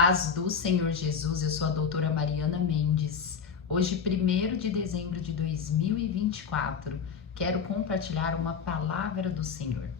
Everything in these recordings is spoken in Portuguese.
paz do Senhor Jesus, eu sou a doutora Mariana Mendes. Hoje, 1º de dezembro de 2024, quero compartilhar uma palavra do Senhor.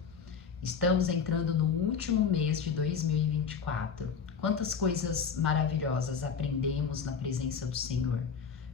Estamos entrando no último mês de 2024. Quantas coisas maravilhosas aprendemos na presença do Senhor.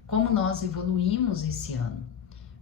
Como nós evoluímos esse ano.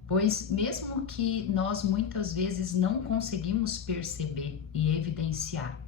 Pois mesmo que nós muitas vezes não conseguimos perceber e evidenciar,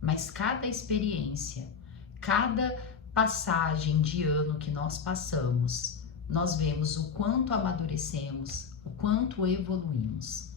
mas cada experiência, cada passagem de ano que nós passamos, nós vemos o quanto amadurecemos, o quanto evoluímos.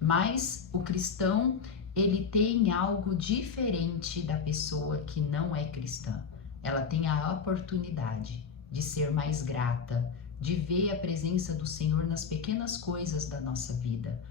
Mas o cristão, ele tem algo diferente da pessoa que não é cristã. Ela tem a oportunidade de ser mais grata, de ver a presença do Senhor nas pequenas coisas da nossa vida.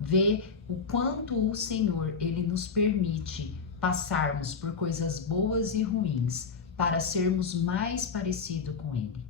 Ver o quanto o Senhor, ele nos permite passarmos por coisas boas e ruins para sermos mais parecidos com Ele.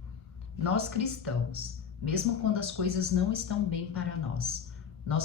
Nós cristãos, mesmo quando as coisas não estão bem para nós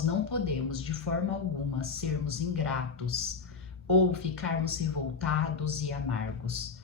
não podemos de forma alguma sermos ingratos ou ficarmos revoltados e amargos,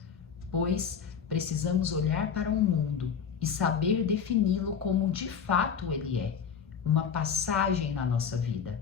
pois precisamos olhar para o mundo e saber defini-lo como de fato ele é, uma passagem na nossa vida,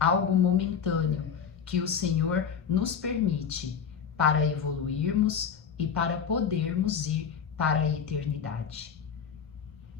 algo momentâneo, que o Senhor nos permite para evoluirmos e para podermos ir para a eternidade.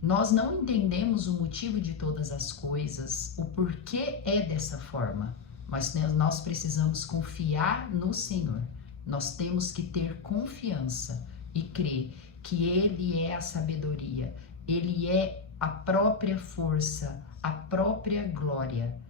Nós não entendemos o motivo de todas as coisas, o porquê é dessa forma, mas nós precisamos confiar no Senhor. Nós temos que ter confiança e crer que Ele é a sabedoria, Ele é a própria força, a própria glória.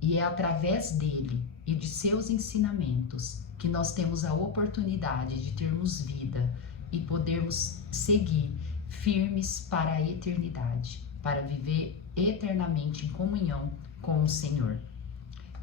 E é através dele e de seus ensinamentos que nós temos a oportunidade de termos vida e podermos seguir firmes para a eternidade, para viver eternamente em comunhão com o Senhor.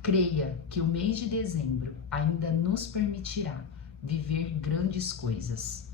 Creia que o mês de dezembro ainda nos permitirá viver grandes coisas.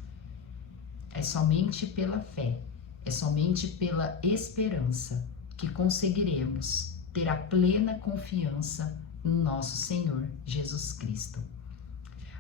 É somente pela fé, é somente pela esperança que conseguiremos ter a plena confiança no nosso Senhor Jesus Cristo.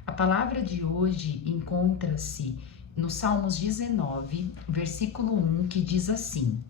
A palavra de hoje encontra-se no Salmos 19, versículo 1, que diz assim: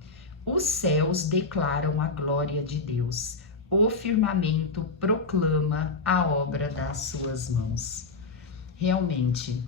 os céus declaram a glória de Deus, o firmamento proclama a obra das suas mãos. Realmente,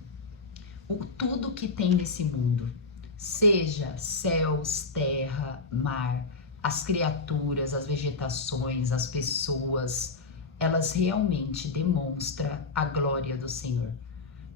tudo que tem nesse mundo, seja céus, terra, mar, as criaturas, as vegetações, as pessoas, elas realmente demonstram a glória do Senhor.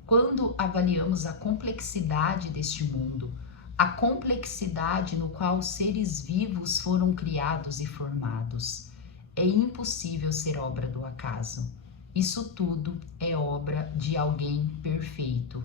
Quando avaliamos a complexidade deste mundo, a complexidade no qual os seres vivos foram criados e formados, é impossível ser obra do acaso. Isso tudo é obra de alguém perfeito,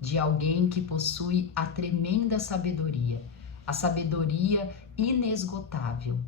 de alguém que possui a tremenda sabedoria, a sabedoria inesgotável,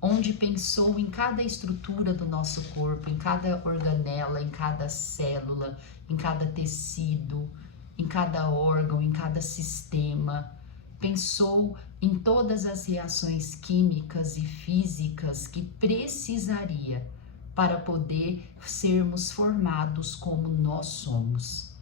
onde pensou em cada estrutura do nosso corpo, em cada organela, em cada célula, em cada tecido, em cada órgão, em cada sistema. Pensou em todas as reações químicas e físicas que precisaria para poder sermos formados como nós somos.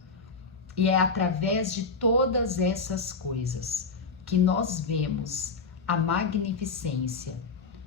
E é através de todas essas coisas que nós vemos a magnificência,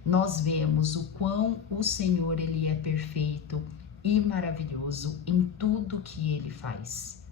nós vemos o quão o Senhor, ele é perfeito e maravilhoso em tudo que ele faz.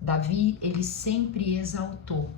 Davi, ele sempre exaltou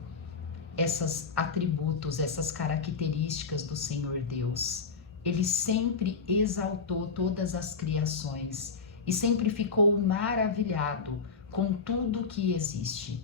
esses atributos, essas características do Senhor Deus. Ele sempre exaltou todas as criações e sempre ficou maravilhado com tudo que existe.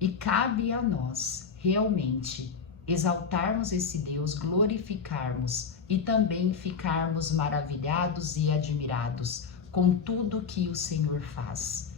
E cabe a nós realmente exaltarmos esse Deus, glorificarmos e também ficarmos maravilhados e admirados com tudo que o Senhor faz.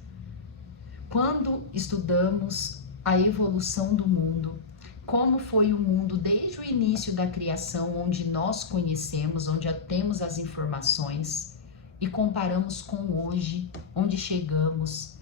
Quando estudamos a evolução do mundo, como foi o mundo desde o início da criação, onde nós conhecemos, onde temos as informações, e comparamos com hoje, onde chegamos,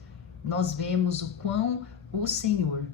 nós vemos o quão o Senhor,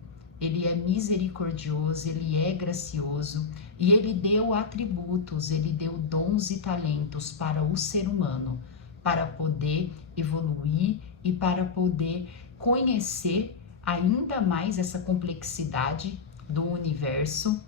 ele é misericordioso, ele é gracioso e ele deu atributos, ele deu dons e talentos para o ser humano, para poder evoluir e para poder conhecer ainda mais essa complexidade do universo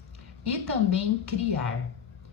e também criar.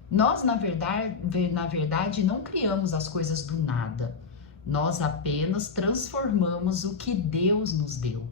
Nós, na verdade, não criamos as coisas do nada. Nós apenas transformamos o que Deus nos deu.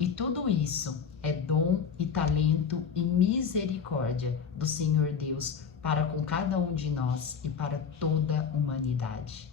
E tudo isso é dom e talento e misericórdia do Senhor Deus para com cada um de nós e para toda a humanidade.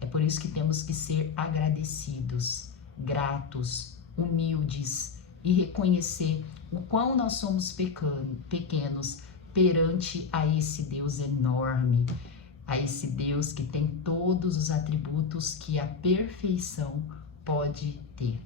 É por isso que temos que ser agradecidos, gratos, humildes e reconhecer o quão nós somos pequenos perante a esse Deus enorme, a esse Deus que tem todos os atributos que a perfeição pode ter.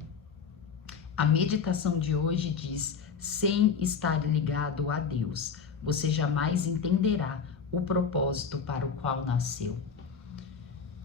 A meditação de hoje diz: sem estar ligado a Deus, você jamais entenderá o propósito para o qual nasceu.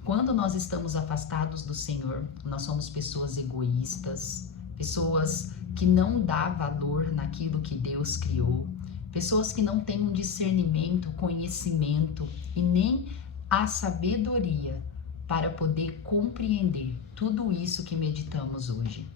Quando nós estamos afastados do Senhor, nós somos pessoas egoístas, pessoas que não dão valor naquilo que Deus criou, pessoas que não têm um discernimento, conhecimento e nem a sabedoria para poder compreender tudo isso que meditamos hoje.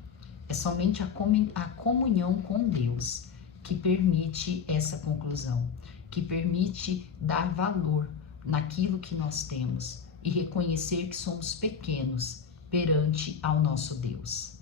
É somente a comunhão com Deus que permite essa conclusão, que permite dar valor naquilo que nós temos e reconhecer que somos pequenos perante ao nosso Deus.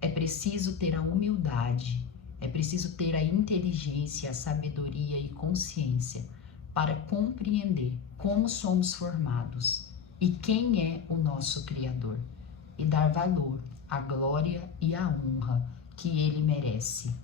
É preciso ter a humildade, é preciso ter a inteligência, a sabedoria e consciência para compreender como somos formados e quem é o nosso Criador e dar valor à glória e à honra que Ele merece.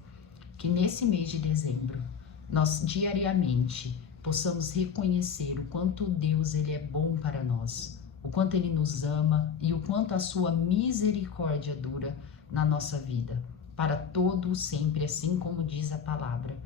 Que nesse mês de dezembro, nós diariamente possamos reconhecer o quanto Deus Ele é bom para nós, o quanto Ele nos ama e o quanto a sua misericórdia dura na nossa vida, para todo sempre, assim como diz a palavra.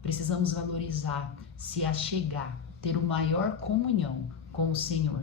Precisamos valorizar, se achegar, ter uma maior comunhão com o Senhor,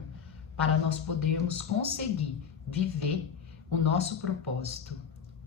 para nós podermos conseguir viver o nosso propósito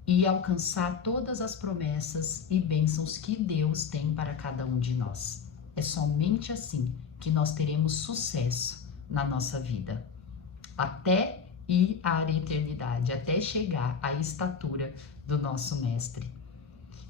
e alcançar todas as promessas e bênçãos que Deus tem para cada um de nós. É somente assim que nós teremos sucesso na nossa vida, até ir à eternidade, até chegar à estatura do nosso Mestre.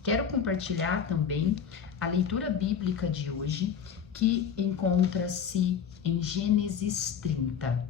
Quero compartilhar também a leitura bíblica de hoje, que encontra-se em Gênesis 30,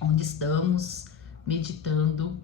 onde estamos meditando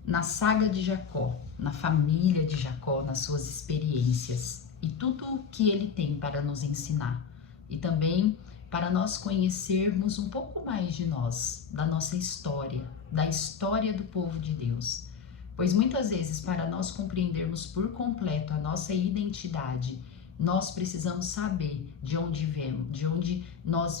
na saga de Jacó, na família de Jacó, nas suas experiências e tudo o que ele tem para nos ensinar. E também para nós conhecermos um pouco mais de nós, da nossa história, da história do povo de Deus. Pois muitas vezes, para nós compreendermos por completo a nossa identidade, nós precisamos saber de onde nós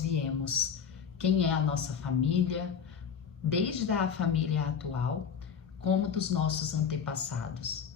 viemos, quem é a nossa família, desde a família atual, como dos nossos antepassados.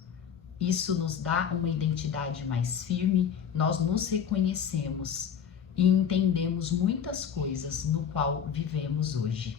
Isso nos dá uma identidade mais firme, nós nos reconhecemos e entendemos muitas coisas no qual vivemos hoje.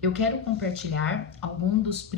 Eu quero compartilhar alguns dos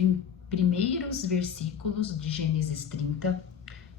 primeiros versículos de Gênesis 30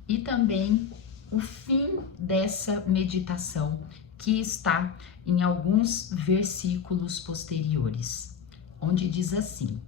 e também o fim dessa meditação que está em alguns versículos posteriores, onde diz assim: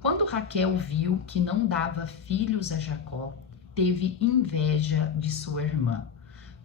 quando Raquel viu que não dava filhos a Jacó, teve inveja de sua irmã.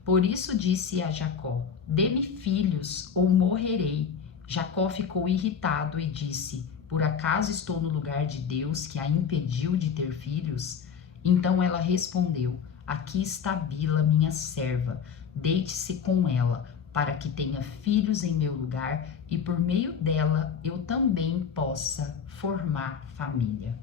Por isso disse a Jacó: dê-me filhos ou morrerei. Jacó ficou irritado e disse: por acaso estou no lugar de Deus que a impediu de ter filhos? Então ela respondeu: aqui está Bila, minha serva, deite-se com ela, para que tenha filhos em meu lugar e por meio dela eu também possa formar família.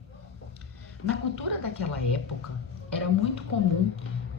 Na cultura daquela época, era muito comum,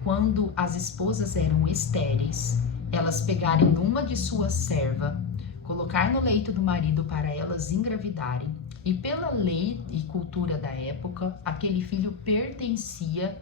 quando as esposas eram estéreis, elas pegarem uma de suas servas, colocar no leito do marido para elas engravidarem, e pela lei e cultura da época, aquele filho pertencia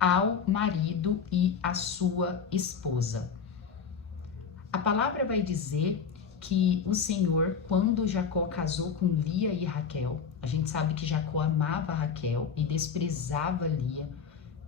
ao marido e à sua esposa. A palavra vai dizer que o Senhor, quando Jacó casou com Lia e Raquel, a gente sabe que Jacó amava Raquel e desprezava Lia.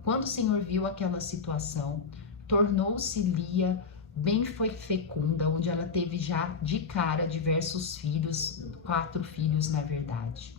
Quando o Senhor viu aquela situação, tornou-se Lia bem fecunda, onde ela teve já de cara diversos filhos, 4 filhos na verdade.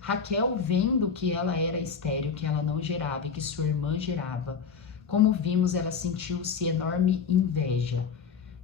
Raquel, vendo que ela era estéril, que ela não gerava e que sua irmã gerava, como vimos, ela sentiu-se enorme inveja.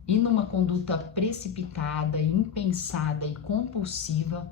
E numa conduta precipitada, impensada e compulsiva,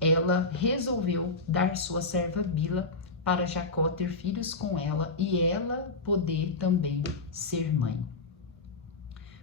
ela resolveu dar sua serva Bila para Jacó ter filhos com ela e ela poder também ser mãe.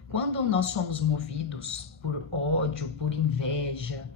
Quando nós somos movidos por ódio, por inveja,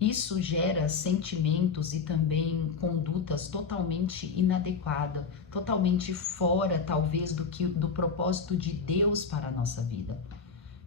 isso gera sentimentos e também condutas totalmente inadequadas, totalmente fora, talvez, do propósito de Deus para a nossa vida.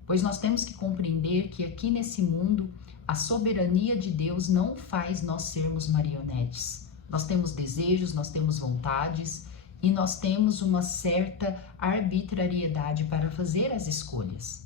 Pois nós temos que compreender que aqui nesse mundo, a soberania de Deus não faz nós sermos marionetes. Nós temos desejos, nós temos vontades e nós temos uma certa arbitrariedade para fazer as escolhas.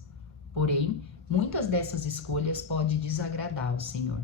Porém, muitas dessas escolhas podem desagradar ao Senhor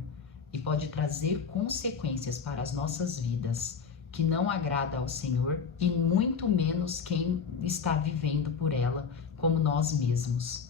e pode trazer consequências para as nossas vidas que não agrada ao Senhor e muito menos quem está vivendo por ela, como nós mesmos.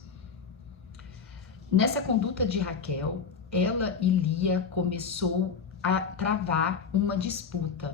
Nessa conduta de Raquel, ela e Lia começou a travar uma disputa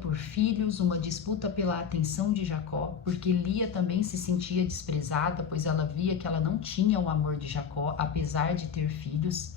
por filhos, uma disputa pela atenção de Jacó, porque Lia também se sentia desprezada, pois ela via que ela não tinha o amor de Jacó, apesar de ter filhos,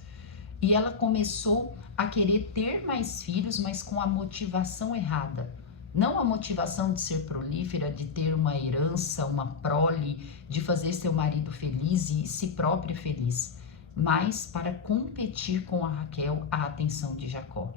e ela começou a querer ter mais filhos, mas com a motivação errada. Não a motivação de ser prolífera, de ter uma herança, uma prole, de fazer seu marido feliz e si própria feliz, mas para competir com a Raquel a atenção de Jacó.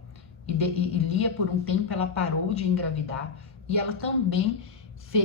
E Lia, por um tempo, ela parou de engravidar e ela também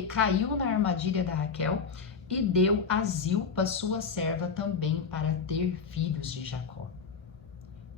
caiu na armadilha da Raquel e deu a Zilpa, sua serva, também para ter filhos de Jacó.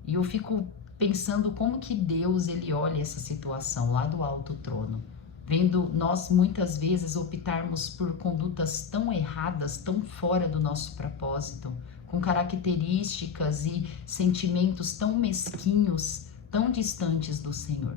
E eu fico pensando como que Deus ele olha essa situação lá do alto trono, vendo nós muitas vezes optarmos por condutas tão erradas, tão fora do nosso propósito, com características e sentimentos tão mesquinhos, tão distantes do Senhor.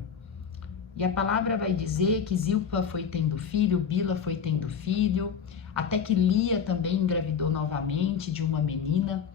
E a palavra vai dizer que Zilpa foi tendo filho, Bila foi tendo filho, até que Lia também engravidou novamente de uma menina.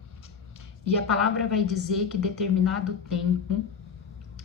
E a palavra vai dizer que determinado tempo,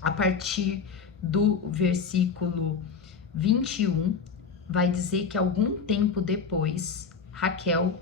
a partir do versículo 21, vai dizer que algum tempo depois, Raquel,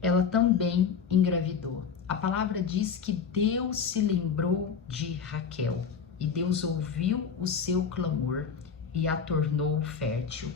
ela também engravidou. A palavra diz que Deus se lembrou de Raquel e Deus ouviu o seu clamor e a tornou fértil.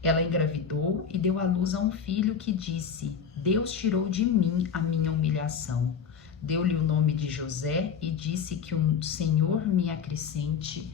Ela engravidou e deu à luz a um filho que disse: Deus tirou de mim a minha humilhação. Deu-lhe o nome de José e disse que o Senhor me acrescente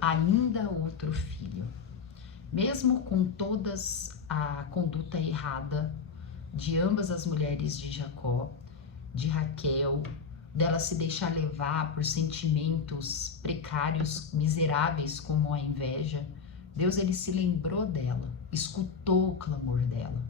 ainda outro filho. Mesmo com todas a conduta errada de ambas as mulheres de Jacó, de Raquel, dela se deixar levar por sentimentos precários, miseráveis como a inveja, Deus ele se lembrou dela, escutou o clamor dela.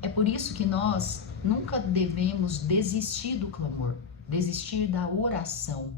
É por isso que nós nunca devemos desistir do clamor, desistir da oração,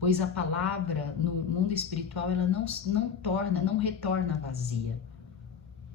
pois a palavra no mundo espiritual ela não retorna vazia.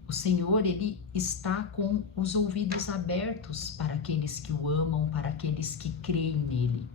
O Senhor ele está com os ouvidos abertos para aqueles que o amam, para aqueles que creem nele.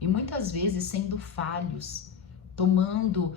E muitas vezes sendo falhos, tomando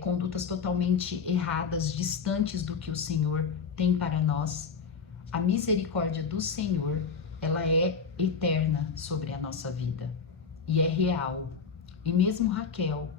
condutas totalmente erradas, distantes do que o Senhor tem para nós. A misericórdia do Senhor, ela é eterna sobre a nossa vida e é real. E mesmo Raquel,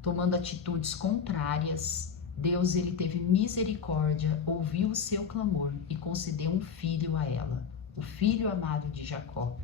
tomando atitudes contrárias, Deus ele teve misericórdia, ouviu o seu clamor e concedeu um filho a ela, o filho amado de Jacó,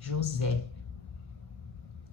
José.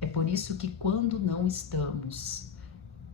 É por isso que quando não estamos,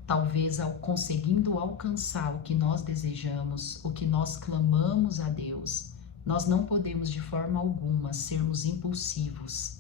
talvez conseguindo alcançar o que nós desejamos, o que nós clamamos a Deus, nós não podemos de forma alguma sermos impulsivos,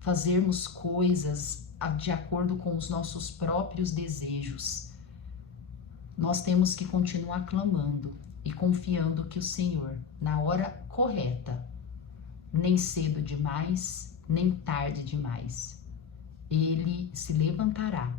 fazermos coisas de acordo com os nossos próprios desejos. Nós temos que continuar clamando e confiando que o Senhor, na hora correta, nem cedo demais, nem tarde demais, Ele se levantará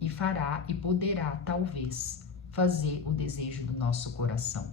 e fará e poderá, talvez, fazer o desejo do nosso coração.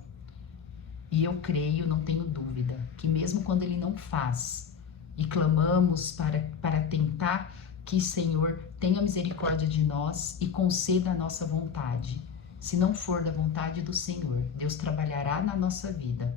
E eu creio, não tenho dúvida, que mesmo quando Ele não faz e clamamos para tentar que, Senhor, tenha misericórdia de nós e conceda a nossa vontade. Se não for da vontade do Senhor, Deus trabalhará na nossa vida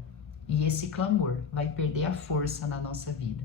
e esse clamor vai perder a força na nossa vida.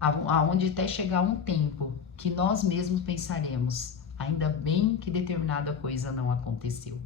Aonde até chegar um tempo que nós mesmos pensaremos, ainda bem que determinada coisa não aconteceu.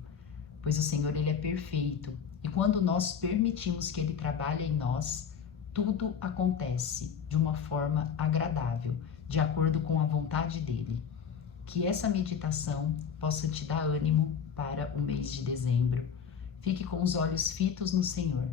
Pois o Senhor, Ele é perfeito e quando nós permitimos que Ele trabalhe em nós, tudo acontece de uma forma agradável, de acordo com a vontade dEle. Que essa meditação possa te dar ânimo para o mês de dezembro. Fique com os olhos fitos no Senhor,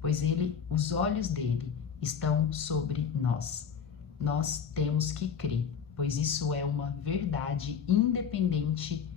pois os olhos dele estão sobre nós. Nós temos que crer, pois isso é uma verdade independente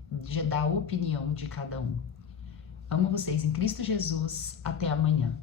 da opinião de cada um. Amo vocês em Cristo Jesus. Até amanhã.